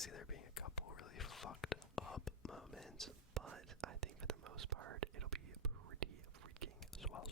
see there being a couple really fucked up moments, but I think for the most part, it'll be pretty freaking swell.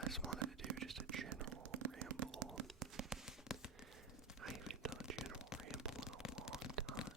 I just wanted to do just a general ramble. I haven't done a general ramble in a long time.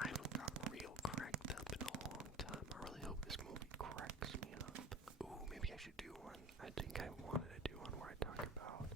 I haven't got real cracked up in a long time. I really hope this movie cracks me up. Ooh, maybe I should do one. I think I wanted to do one where I talk about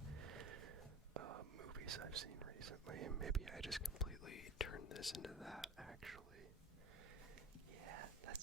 movies I've seen recently, and maybe I just completely turned this into that, actually. Yeah, that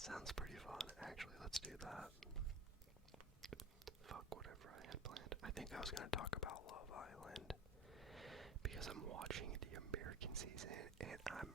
sounds pretty fun, actually. Let's do that. Fuck whatever I had planned. I think I was gonna talk about Love Island, because I'm watching the American season, and I'm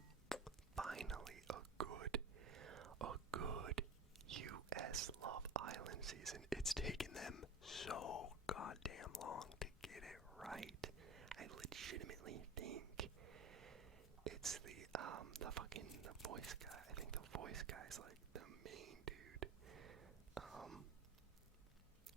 finally a good U.S. Love Island season. It's taken them so goddamn long to get it right. I legitimately think it's the voice guy. I think the voice guy's like the main dude.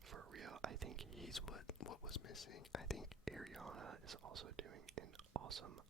For real, I think he's what was missing. I think Ariana is also doing an awesome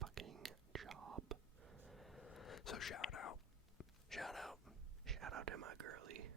fucking job. So shout out to my girlie.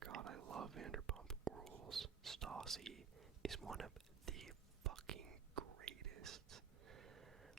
God, I love Vanderpump Rules. Stassi is one of the fucking greatest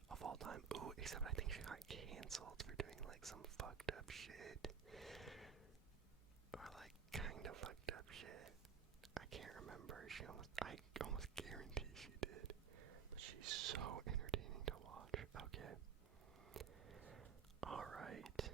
of all time. Ooh, except I think she got canceled for doing like some fucked up shit. Or like kind of fucked up shit. I can't remember. I almost guarantee she did. But she's so entertaining to watch. Okay. Alright.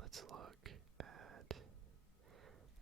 Let's look at...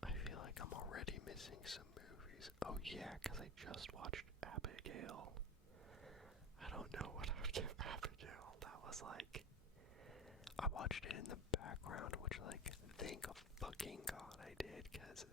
I feel like I'm already missing some movies. Oh yeah, because I just watched Abigail. I don't know what happened to Abigail. That was like... I watched it in the background, which like, thank fucking God I did, because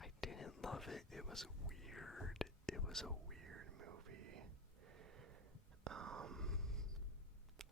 I didn't love it. It was weird. It was a weird movie.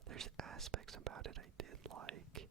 There's aspects about it I did like.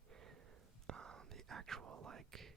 The actual like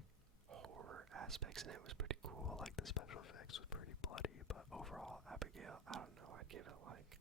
horror aspects in it was pretty cool. Like the special effects was pretty bloody, but overall Abigail, I don't know, I'd give it like,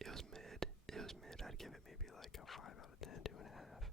it was mid. I'd give it maybe like a 5 out of 10, 2.5.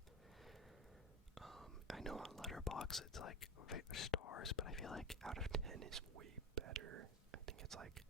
I know on Letterboxd it's like stars, but I feel like out of 10 is way better. I think it's like,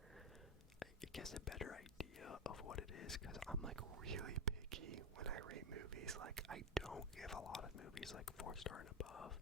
it gives a better idea of what it is, because I'm like really picky when I rate movies. Like I don't give a lot of movies like 4-star and above,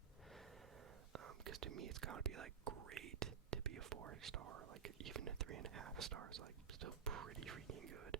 because to me it's gotta be like great to be a 4-star. Like even a 3.5 stars, like still pretty freaking good.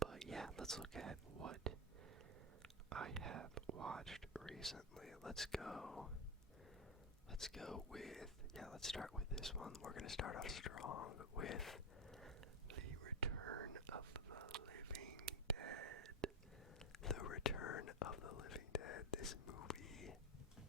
But yeah, let's look at what I have watched recently. Let's go with, let's start with this one. We're gonna start off strong with The Return of the Living Dead. The Return of the Living Dead. This movie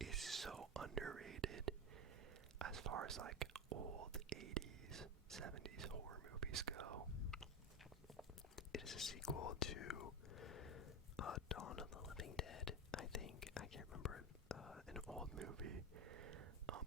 is so underrated as far as like old 80s, 70s horror movies go. It is a sequel to Dawn of the Living Dead, I think. I can't remember, an old movie.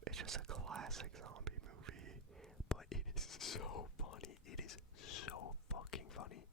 It's just a classic zombie movie, but it is so funny. It is so fucking funny.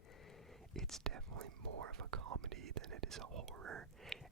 It's definitely more of a comedy than it is a horror,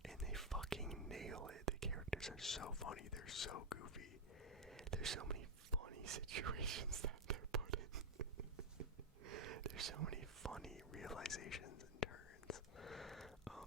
and they fucking nail it. The characters are so funny. They're so goofy. There's so many funny situations that they're put in. There's so many funny realizations and turns.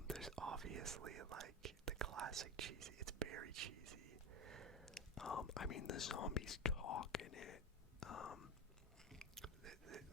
There's obviously like the classic cheesy. It's very cheesy. I mean, the zombies talk in it.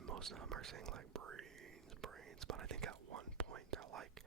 Most of them are saying like brains, but I think at one point they're like,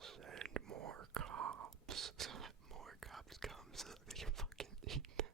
send more cops, so that more cops come so that they can fucking eat them.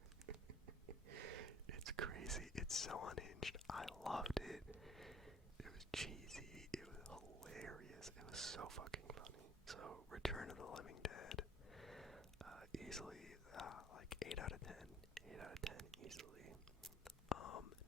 It's crazy. It's so unhinged. I loved it. It was cheesy. It was hilarious. It was so fucking funny. So, Return of the Living Dead. Easily, like 8 out of 10. 8 out of 10, easily.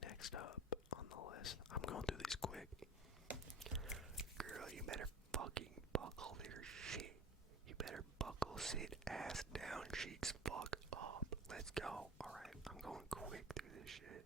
Next up on the list, I'm going through these quick. Girl, you better fucking buckle your shit. You better buckle, sit, ass down, cheeks fuck up. Let's go. Alright, I'm going quick through this shit.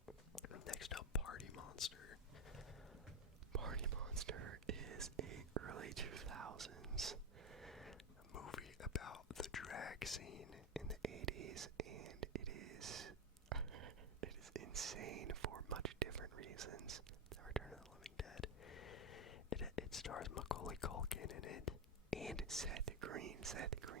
Seth Green.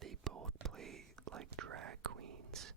They both play like drag queens.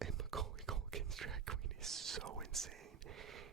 And Macaulay Culkin's drag queen is so insane.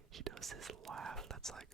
He does this laugh that's like,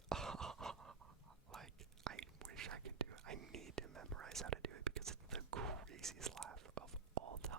like, I wish I could do it. I need to memorize how to do it because it's the craziest laugh of all time.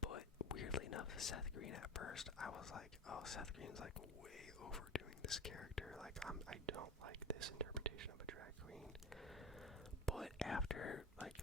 But weirdly enough, Seth Green at first, I was like, oh, Seth Green's like way overdoing this character. Like, I don't like this interpretation of a drag queen. But after like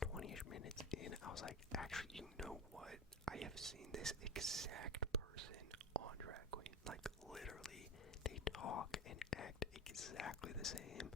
20-ish minutes in, I was like, actually, you know what? I have seen this exact person on Drag Queen. Like, literally, they talk and act exactly the same.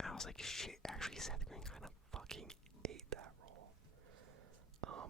And I was like, shit, actually, Seth Green kind of fucking ate that role.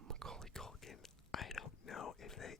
Macaulay Culkin, I don't know if they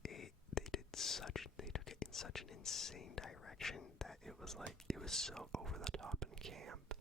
took it in such an insane direction that it was like, it was so over the top and camp.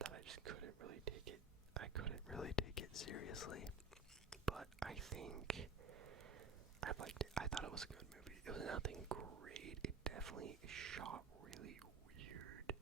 That I just couldn't really take it. I couldn't really take it seriously. But I think I liked it. I thought it was a good movie. It was nothing great. It definitely is shot really weird.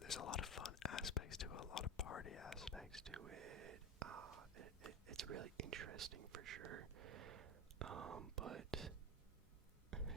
There's a lot of fun aspects to it, a lot of party aspects to it. It's really interesting for sure. But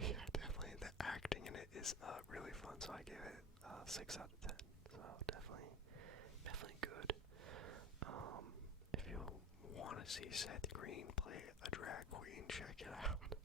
yeah, definitely the acting in it is really fun. So I gave it 6 out of 10. So definitely good. If you want to see Seth Green play a drag queen, check it out.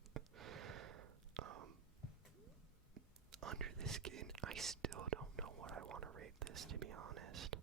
Under the Skin, I still don't know what I want to rate this, to be honest.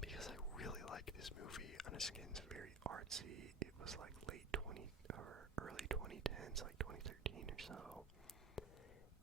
Because I really like this movie. Under the Skin's very artsy. It was like late 20 or early 2010s, like 2013 or so.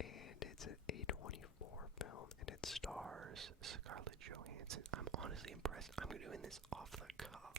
And it's an A24 film, and it stars Scarlett Johansson. I'm honestly impressed. I'm doing this off the cuff.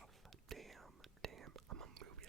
Damn, I'm a movie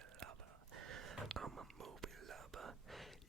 lover.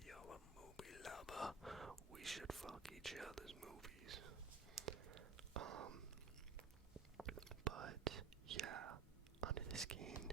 Yo, a movie lover. We should fuck each other's movies. But yeah, Under the Skin,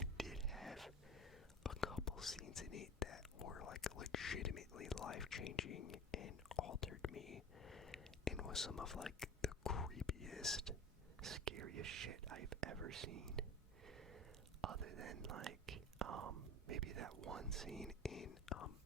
it did have a couple scenes in it that were like legitimately life-changing and altered me, and was some of like the creepiest, scariest shit I've ever seen. Other than like maybe that one scene in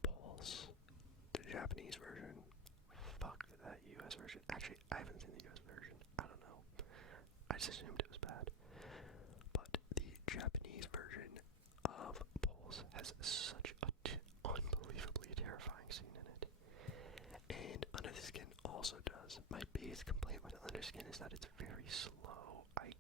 Pulse, the Japanese version. Fuck that US version. Actually, I haven't seen the US version. I don't know. I just assumed it was bad. But the Japanese version of Pulse has such a unbelievably terrifying scene in it. And Under the Skin also does. My biggest complaint with Under the Skin is that it's very slow. I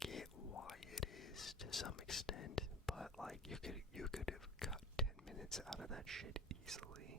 get why it is to some extent, but like you could have cut 10 minutes out of that shit easily.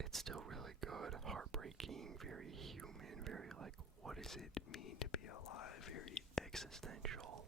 It's still really good, heartbreaking, very human, very like, what does it mean to be alive? Very existential.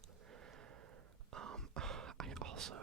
I also,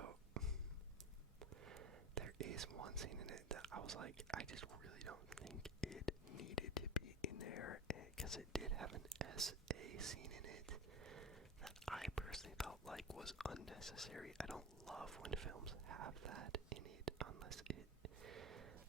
there is one scene in it that I was like, I just really don't think it needed to be in there, because it did have an SA scene in it that I personally felt like was unnecessary. I don't love when films have that in it, unless it,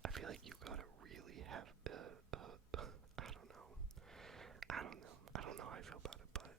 I feel like you gotta really have, I don't know how I feel about it, but,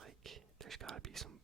like, there's gotta be some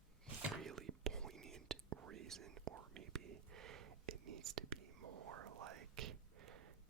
really poignant reason, or maybe it needs to be more, like,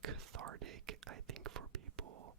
cathartic, I think, for people,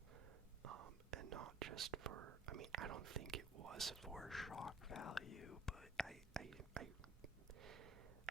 and not just for, I mean, I don't think it was for shock value, but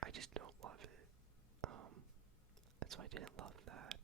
I just don't love it. That's why I didn't love that.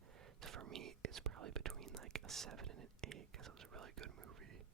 So for me, it's probably between like a 7 and an 8, because it was a really good movie.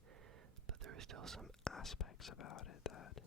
But there were still some aspects about it that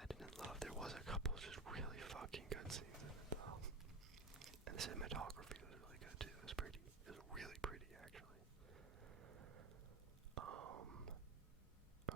I didn't love. There was a couple just really fucking good scenes in it though. And the cinematography was really good too. It was pretty. It was really pretty actually.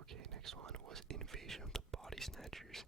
Okay, next one was Invasion of the Body Snatchers.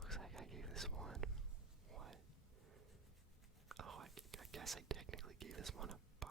Looks like I gave this one, what? Oh, I guess I technically gave this one a 5.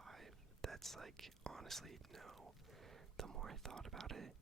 That's like, honestly, no. The more I thought about it,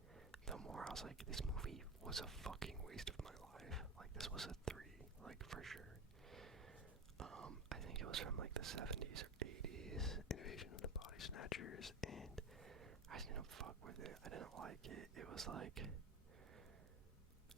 the more I was like, this movie was a fucking waste of my life. Like, this was a 3, like, for sure. I think it was from, like, the 70s or 80s, Invasion of the Body Snatchers, and I didn't fuck with it. I didn't like it. It was, like,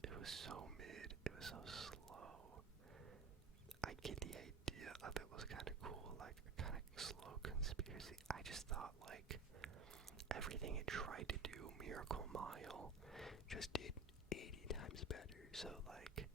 it was so mid. It was so slow. I get the idea of it was kind of cool, like, a kind of slow conspiracy. I just thought, like, everything it tried to do, Miracle Mile, just did 80 times better. So, like,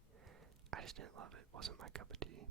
I just didn't love it. Wasn't my cup of tea.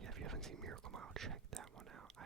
Yeah, if you haven't seen Miracle Mile, check that one out. I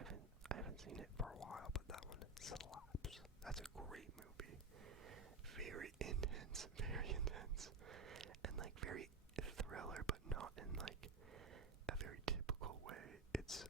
haven't seen it for a while, but that one slaps. That's a great movie. Very intense, and like very thriller, but not in like a very typical way. It's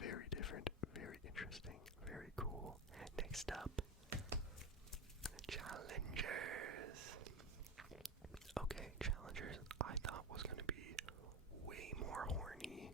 very different, very interesting, very cool. Next up, Challengers. Okay, Challengers I thought was gonna be way more horny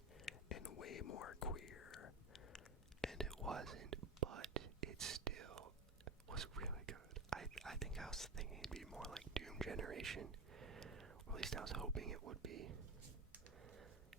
and way more queer, and it wasn't, but it still was really good. I think I was thinking it'd be more like Doom Generation, or at least I was hoping it would be,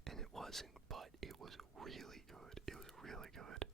and it wasn't, but it was really good. It was really good.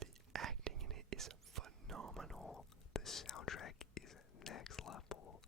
The acting in it is phenomenal. The soundtrack is next level.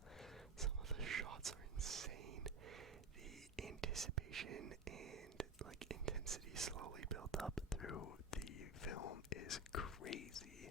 Some of the shots are insane. The anticipation and like intensity slowly built up through the film is crazy.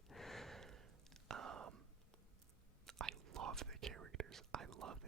I love the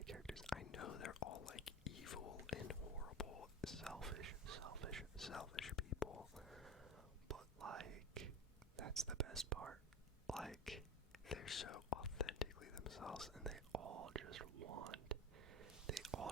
characters. I know they're all like evil and horrible, selfish people. But like, that's the best part. Like, they're so authentically themselves, and they all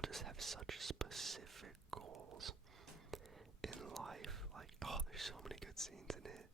just have such specific goals in life. Like, oh, there's so many good scenes in it.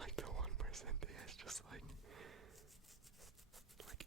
Like the one where Zendaya's just like,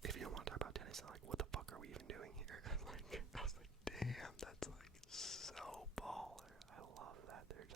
if you don't want to talk about tennis, like, what the fuck are we even doing here? Like, I was like, damn, that's like so baller. I love that. They're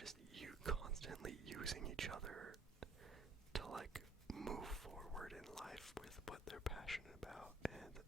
just constantly using each other to like move forward in life with what they're passionate about, and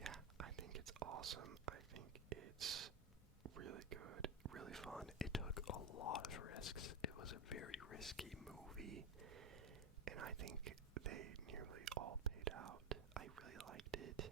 yeah, I think it's awesome. I think it's really good, really fun. It took a lot of risks. It was a very risky movie, and I think they nearly all paid out. I really liked it.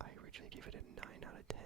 I originally gave it a 9 out of 10.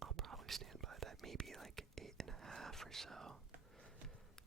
I'll probably stand by that, maybe like 8.5 or so.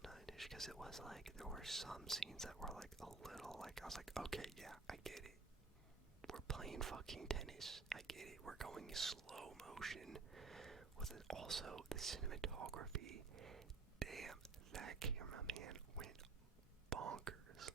9-ish, because it was like, there were some scenes that were like a little, like, I was like, okay, yeah, I get it. We're playing fucking tennis. I get it. We're going slow motion. With it also, the cinematography. Damn, that cameraman went bonkers.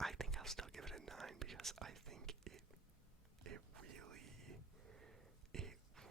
I think I'll still give it a 9, because I think it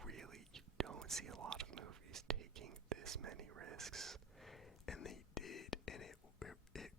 really, you don't see a lot of movies taking this many risks, and they did, and it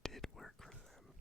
did work for them.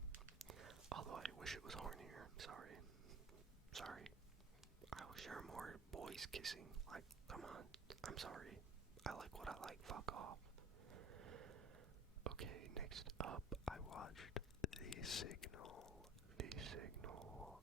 Although I wish it was hornier. Sorry. I wish there were more boys kissing. Like, come on. I'm sorry. I like what I like. Fuck off. Okay, next up, I watched The Signal. The Signal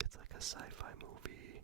it's like a sci-fi movie,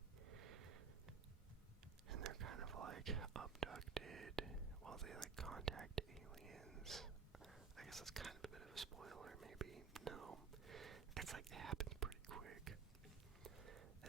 and they're kind of like abducted while they like contact aliens. I guess that's kind of a bit of a spoiler, maybe. No. It's like, it happens pretty quick.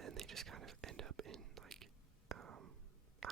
And they just kind of end up in like, I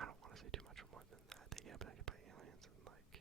don't want to say too much more than that. They get abducted by aliens, and like,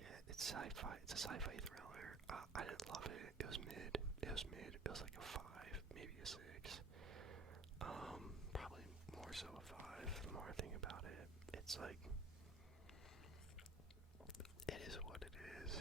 yeah, it's sci-fi. It's a sci-fi thriller. I didn't love it. It was mid. It was like a 5, maybe a 6. Probably more so a 5. The more I think about it, it's like, it is what it is.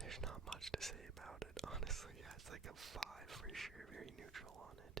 There's not much to say about it, honestly. Yeah, it's like a 5 for sure. Very neutral on it.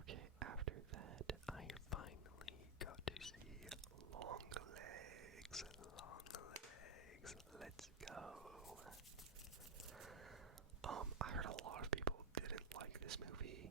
Okay, after that, I finally got to see Longlegs. Let's go. I heard a lot of people didn't like this movie.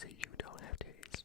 obviously you don't have taste.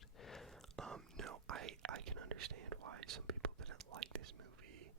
No, I can understand why some people didn't like this movie,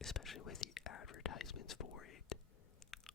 especially with the advertisements for it.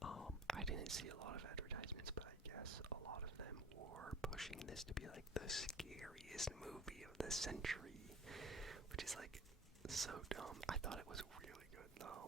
I didn't see a lot of advertisements, but I guess a lot of them were pushing this to be like the scariest movie of the century, which is like so dumb. I thought it was really good though.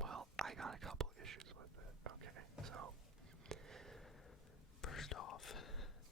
Well, I got a couple issues with it. Okay, so first off,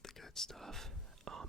the good stuff.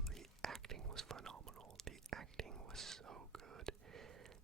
The acting was phenomenal. The acting was so good.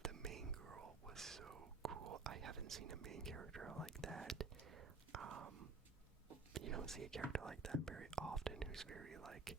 The main girl was so cool. I haven't seen a main character like that. You don't see a character like that very often who's very like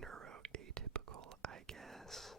neuroatypical, I guess.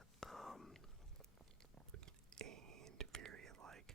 And very like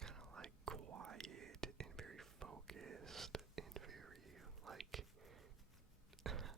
kind of like quiet and very focused and very like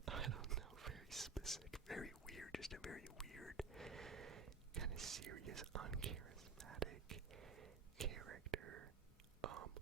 I don't know, very specific, very weird, just a very weird, kind of serious, uncharismatic character.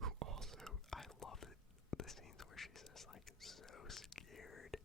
Who also, I love it, the scenes where she's just like so scared.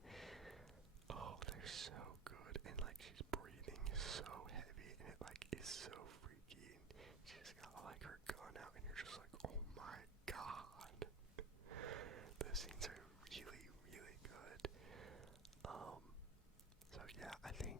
Oh, they're so good, and like she's breathing so heavy, and it like is so freaky. And she's got like her gun out, and you're just like, oh my god. Those scenes are really, really good. So yeah, I think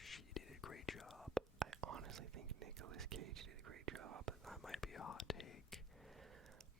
she did a great job. I honestly think Nicolas Cage did a great job. That might be a hot take,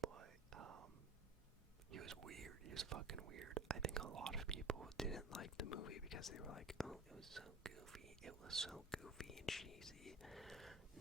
but he was weird. He was fucking weird. I think a lot of people didn't like the movie because they were like, oh, it was so goofy. It was so goofy and cheesy.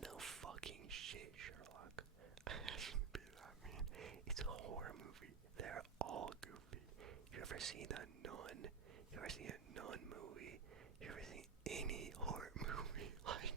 No fucking shit, Sherlock. I shouldn't be that mean. It's a horror movie. They're all goofy. You ever seen The Nun? You ever seen a Nun movie? You ever seen any horror movie? Like,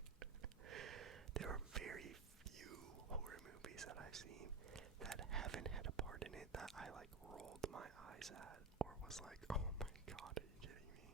there are very few horror movies that I've seen that haven't had a part in it that I like rolled my eyes at or was like, oh my god, are you kidding me?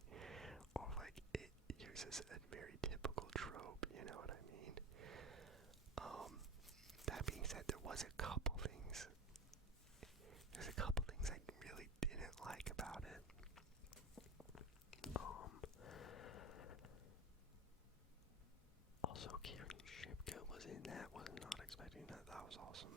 Or like it uses a very typical trope, you know what I mean? That being said, there was a couple things. There's a couple things I really didn't like about it. Also, Kieran Shipka was in that. Was not expecting that. That was awesome.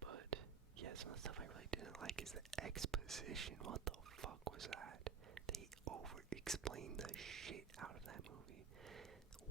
But yeah, some of the stuff I really didn't like is the exposition. What the fuck was that? They over-explained the shit out of that movie.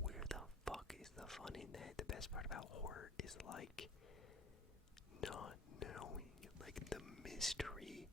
Where the fuck is the fun in that? The best part about horror is like not knowing. Like the mystery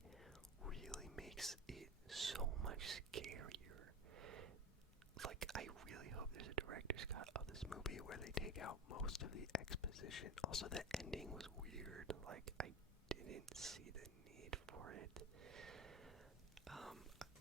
really makes it so much scarier. Like, I really hope there's a director's cut of this movie where they take out most of the exposition. Also, the ending was weird. Like, I didn't see the need for it.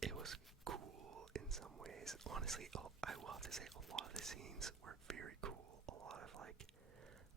It was cool in some ways. Honestly, I will have to say a lot of the scenes were very cool. A lot of, like,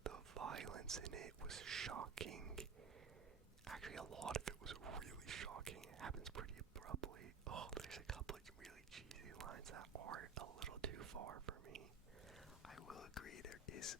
the violence in it was shocking. Actually, a lot of it was really shocking. It happens pretty abruptly. Oh, there's a couple of really cheesy lines that are a little too far for me. I will agree there is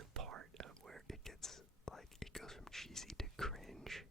a part of where it gets, like, it goes from cheesy to cringe.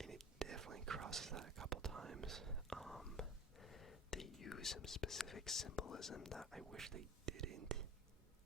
And it definitely crosses that a couple times. They use some specific symbolism that I wish they didn't.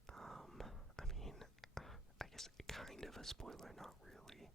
I mean, I guess kind of a spoiler, not really.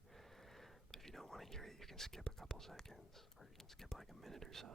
But if you don't want to hear it, you can skip a couple seconds, or you can skip like a minute or so.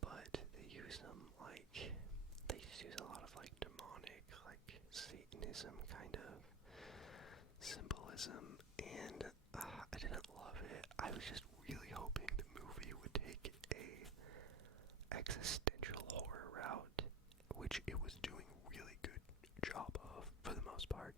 But they use them like, they just use a lot of like demonic, like Satanism kind of symbolism, and I didn't love it. I was just really hoping the movie would take a existential horror route, which it was doing really good job of for the most part.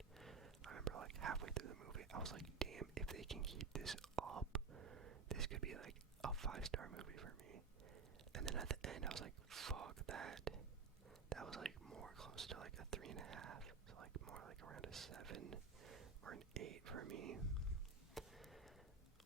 I remember like halfway through the movie, I was like, damn, if they can keep this up, this could be like a 5-star movie for me. And then at the end, I was like, fuck that. That was like more close to like a 3.5, so like more like around a 7 or an 8 for me.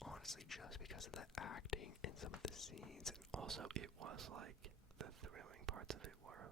Honestly, just because of the acting and some of the scenes, and also it was like the thrilling parts of it were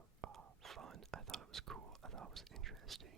fun. I thought it was cool. I thought it was interesting.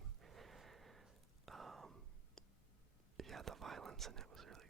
Yeah, the violence in it was really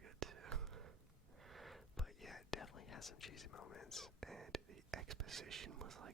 has some cheesy moments, and the exposition was like,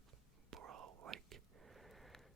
bro, like,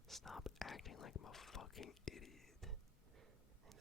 stop acting like I'm a fucking idiot. And,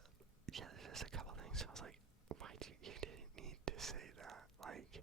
yeah, there's just a couple things. I was like, why you didn't need to say that? Like,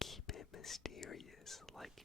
keep it mysterious. Like,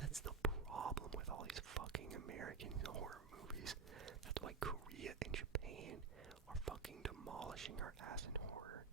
that's the problem with all these fucking American horror movies. That's why Korea and Japan are fucking demolishing our ass in horror.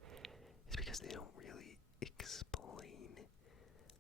It's because they don't really explain.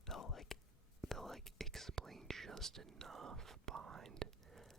They'll like explain just enough behind.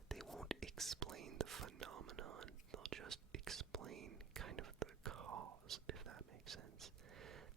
They won't explain the phenomenon. They'll just explain kind of the cause, if that makes sense.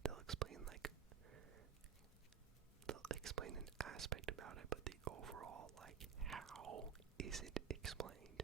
They'll explain an aspect about it, but the overall, like, how isn't explained.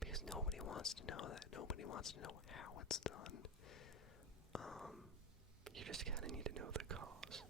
Because nobody wants to know that. Nobody wants to know how it's done. You just kind of need to know the cause.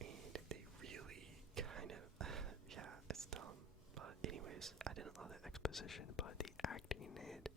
And they really kind of, yeah, it's dumb. But anyways, I didn't love the exposition, but the acting in it,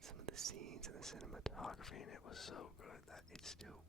some of the scenes and the cinematography in it was so good that I still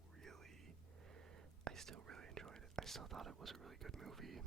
really enjoyed it. I still thought it was a really good movie.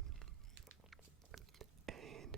And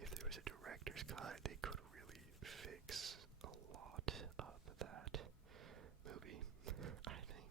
if there was a director's cut, they could really fix a lot of that movie, I think.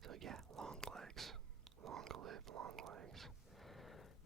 So yeah, Longlegs. Long live Longlegs.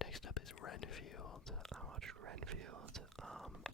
Next up is Renfield. I watched Renfield.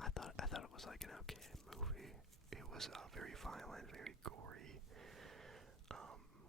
I thought it was like an okay movie. It was very violent, very gory.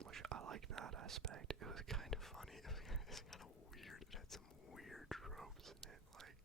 Which I liked that aspect. It was kind of funny. It was kind of weird. It had some weird tropes in it, like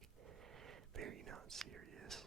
very not serious.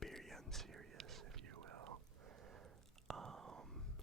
Very unserious, if you will.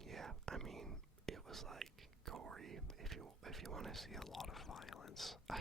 Yeah, I mean, it was like gory. If you want to see a lot of violence, I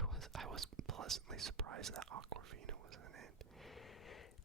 was pleasantly surprised that Awkwafina was in it,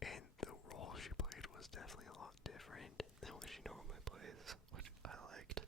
and the role she played was definitely a lot different than what she normally plays, which I liked.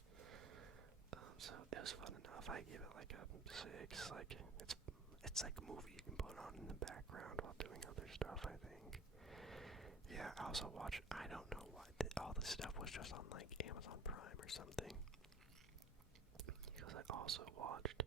So it was fun enough. I give it like a 6. Like it's like a movie you can put on in the background while doing other stuff, I think. Yeah, I also watched, I don't know why, all this stuff was just on like Amazon Prime or something. Because I also watched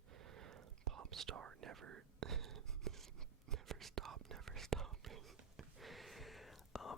Popstar, Never Stop, Never Stopping.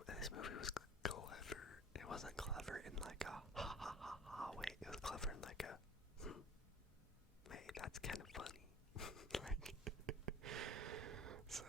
And this movie was clever. It wasn't clever in like a ha ha ha ha way. It was clever in like a, hey, that's kind of funny. Like, so,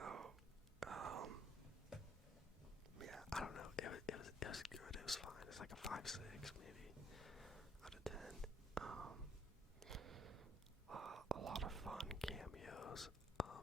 yeah, I don't know. It was good. It was fine. It's like a 5-6 maybe out of 10. A lot of fun cameos.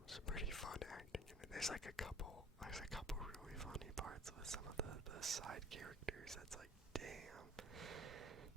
Some pretty fun acting in it. There's a couple really funny parts with some of the side characters. That's like, damn.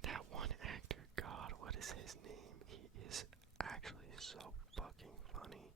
That one actor, God, what is his name? He is actually so fucking funny.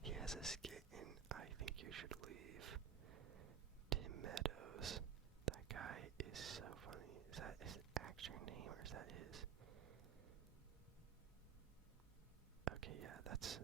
He has a skit in I Think You Should Leave. Tim Meadows. That guy is so funny. Is that his actor name or is that his? Okay, yeah, that's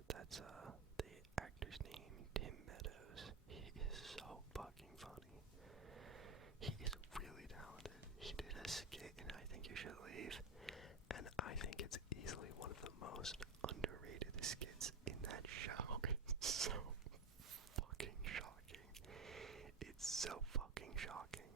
the actor's name, Tim Meadows. He is so fucking funny. He is really talented. He did a skit in I Think You Should Leave, and I think it's easily one of the most underrated skits in that show. It's so fucking shocking. It's so fucking shocking.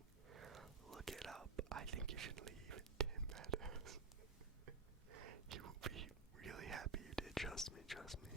Look it up. I Think You Should Leave, Tim Meadows. You will be really happy you did. Trust me, trust me.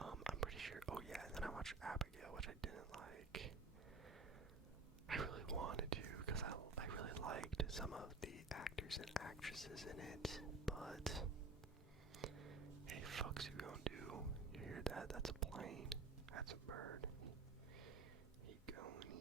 I'm pretty sure. Oh yeah, and then I watched Abigail, which I didn't like. I really wanted to, because I really liked some of the actors and actresses in it, but hey, fuck's you gonna do? You hear that? That's a plane. That's a bird. He going.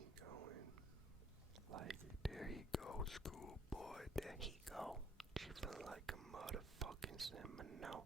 Like, there he go, schoolboy. There he go. Chiefin' like a motherfucking Seminole.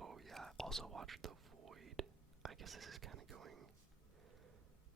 Oh yeah, I also watched The Void. I guess this is kind of going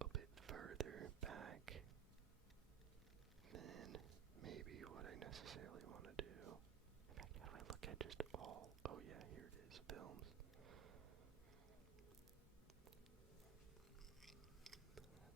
a bit further back than maybe what I necessarily want to do. In fact, how do I look at just all? Oh yeah, here it is, films.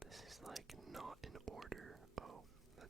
This is like not in order. Oh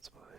that's why.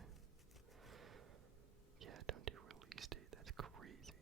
Yeah, don't do release date, that's crazy.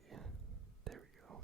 There we go.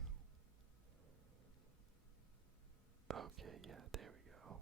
Okay, yeah, there we go.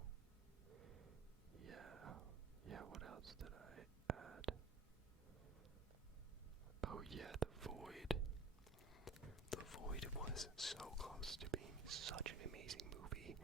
Yeah, what else did I add? Oh yeah, The Void. The Void was so close to being such an amazing movie,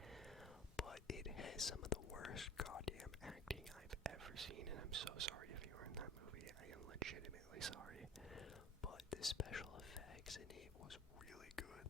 but it has some of the worst goddamn acting I've ever seen, and I'm so sorry if you were in that movie. I am legitimately sorry. But the special effects in it was really good.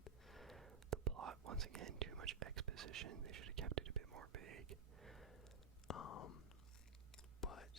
The plot, once again, too much exposition. They should have kept it a bit more vague. But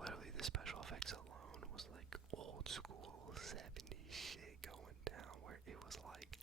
literally the special effects alone was like old school 70s shit going down, where it was like,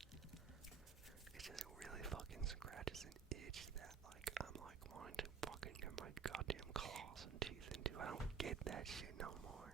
it just really fucking scratches an itch that like I'm like wanting to fucking get my goddamn claws and teeth into. I don't get that shit no more.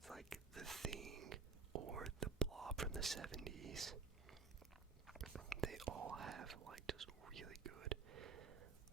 It's like The Thing or The Blob from the 70s. They all have like just really good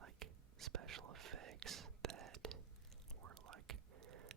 like special effects that were like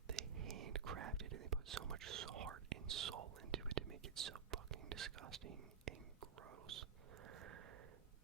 they handcrafted, and they put so much heart and soul into it to make it so fucking disgusting and gross.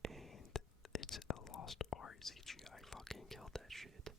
And it's a lost art. CGI fucking killed that shit.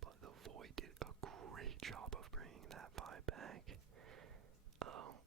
But The Void did a great job of bringing that vibe back,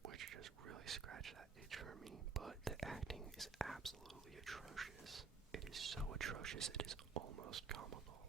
which just really scratched that itch for me. But the acting is absolutely atrocious. It is so atrocious, it is almost comical.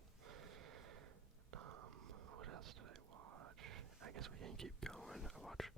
What else did I watch? I guess we can keep going. I watched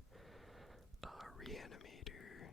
Reanimator.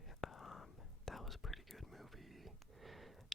That was a pretty good movie.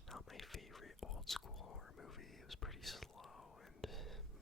Not my favorite old school horror movie. It was pretty slow, and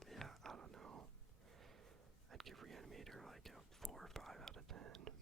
yeah, I don't know. I'd give Reanimator like a 4 or 5 out of 10.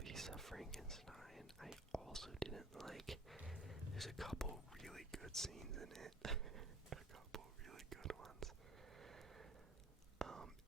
Lisa Frankenstein, I also didn't like. There's a couple really good scenes in it. A couple really good ones.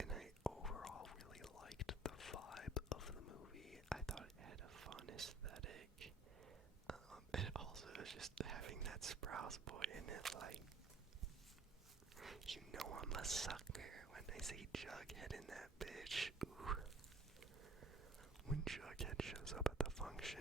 And I overall really liked the vibe of the movie. I thought it had a fun aesthetic. And also just having that Sprouse boy in it, like, you know I'm a sucker when I see Jughead in that bitch. Ooh. When Jughead shows up at the function.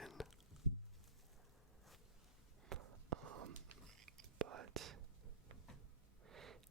But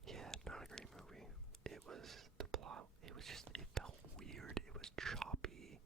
yeah, not a great movie. It was the plot. It was just, it felt weird. It was choppy.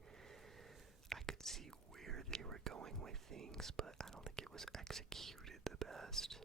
I could see where they were going with things, but I don't think it was executed the best.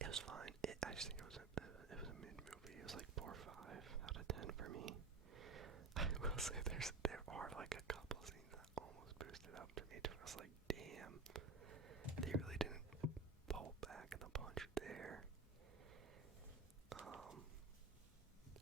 It was fine. I just think it was a mid movie. It was like 4 or 5 out of 10 for me. I will say there are like a couple scenes that almost boosted up to me. I was like, damn, they really didn't pull back the punch there.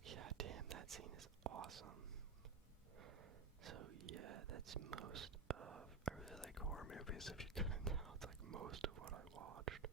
Yeah, damn, that scene is awesome. So yeah, that's most of, I really like horror movies, if you couldn't tell. It's like most of what I watched.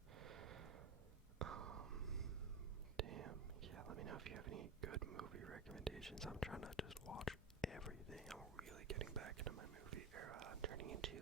Damn, yeah, let me know if you have any good movie recommendations. I'm trying to just watch everything. I'm really getting back into my movie era. I'm turning into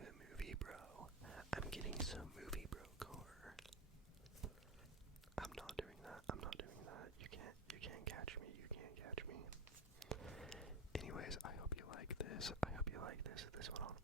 a movie bro. I'm getting some movie bro core. I'm not doing that. You can't catch me. Anyways, I hope you like this. This one on